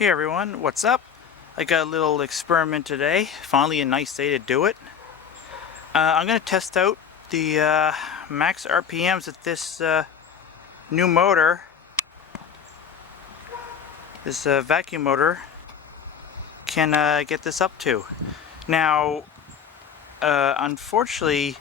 Hey everyone, what's up? I got a little experiment today. Finally a nice day to do it. I'm going to test out the max RPMs that this new motor, this vacuum motor, can get this up to. Now, unfortunately,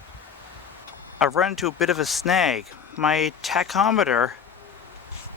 I've run into a bit of a snag. My tachometer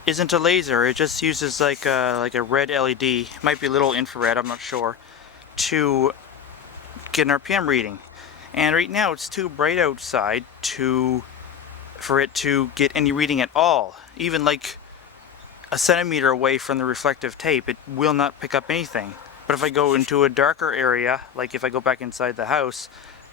isn't a laser. It just uses like a red LED. It might be a little infrared, I'm not sure, to get an RPM reading. And right now it's too bright outside for it to get any reading at all. Even like a centimeter away from the reflective tape, it will not pick up anything. But if I go into a darker area, like if I go back inside the house,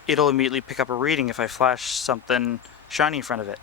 it'll immediately pick up a reading if I flash something shiny in front of it.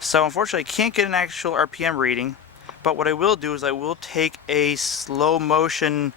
So unfortunately I can't get an actual RPM reading, but what I will do is I will take a slow motion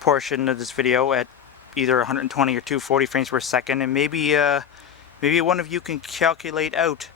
portion of this video at either 120 or 240 frames per second, and maybe one of you can calculate out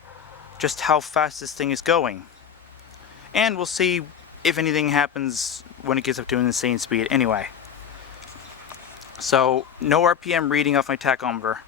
just how fast this thing is going. And we'll see if anything happens when it gets up to an insane speed anyway. So no RPM reading off my tachometer.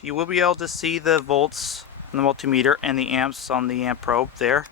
You will be able to see the volts on the multimeter and the amps on the amp probe there.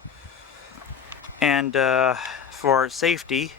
And for safety,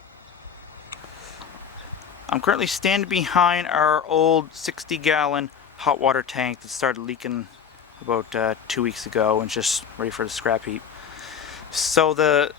I'm currently standing behind our old 60-gallon hot water tank that started leaking about 2 weeks ago and just ready for the scrap heap. So the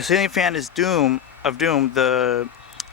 ceiling fan is doom. The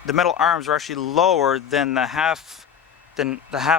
metal arms are actually lower than the half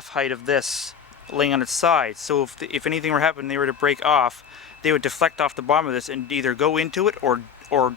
height of this, laying on its side. So if anything were to happen, they were to break off, they would deflect off the bottom of this and either go into it or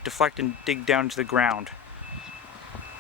deflect and dig down to the ground.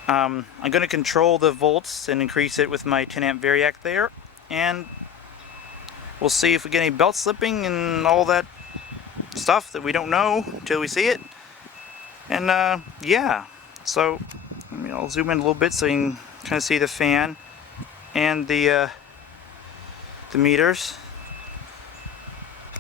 I'm going to control the volts and increase it with my 10 amp Variac there, and we'll see if we get any belt slipping and all that stuff that we don't know until we see it. And yeah, so I'll zoom in a little bit so you can kind of see the fan and the meters.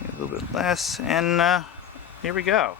A little bit less, and here we go.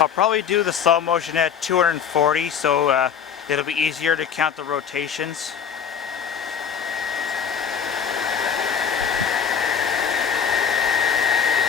I'll probably do the slow motion at 240, so it'll be easier to count the rotations.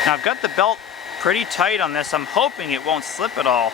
Now I've got the belt pretty tight on this. I'm hoping it won't slip at all.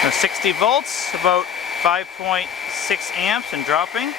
Now 60 volts, about 5.6 amps and dropping.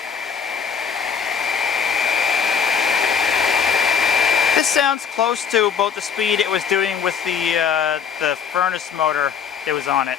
This sounds close to about the speed it was doing with the furnace motor that was on it.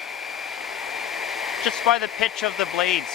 Just by the pitch of the blades,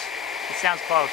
it sounds close.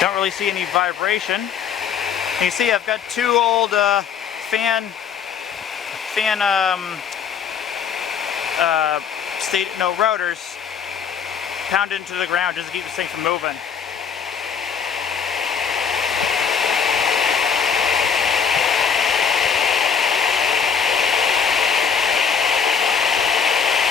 Don't really see any vibration. You see I've got two old routers pounded into the ground just to keep this thing from moving.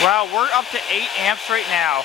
Wow, we're up to 8 amps right now.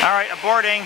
Alright, aborting.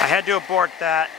I had to abort that.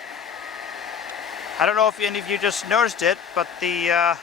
I don't know if any of you just noticed it, but the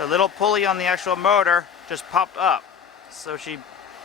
little pulley on the actual motor just popped up. So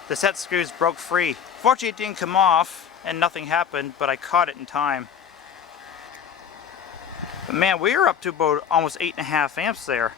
the set screws broke free. Fortunately it didn't come off and nothing happened, but I caught it in time. But man, we were up to about almost 8.5 amps there.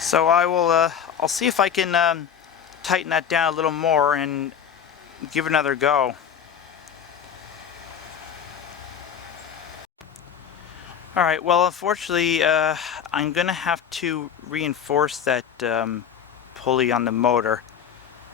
So I'll see if I can tighten that down a little more and give it another go. Alright, well unfortunately I'm gonna have to reinforce that pulley on the motor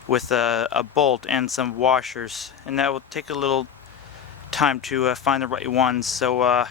with a bolt and some washers, and that will take a little time to find the right ones. So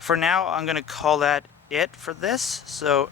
for now I'm gonna call that it for this. So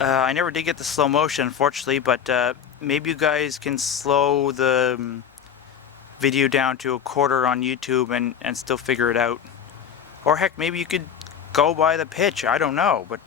I never did get the slow motion unfortunately, but maybe you guys can slow the video down to a quarter on YouTube and still figure it out. Or heck, maybe you could go by the pitch, I don't know, but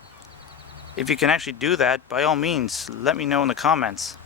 if you can actually do that, by all means, let me know in the comments.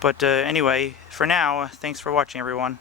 But anyway, for now, thanks for watching everyone.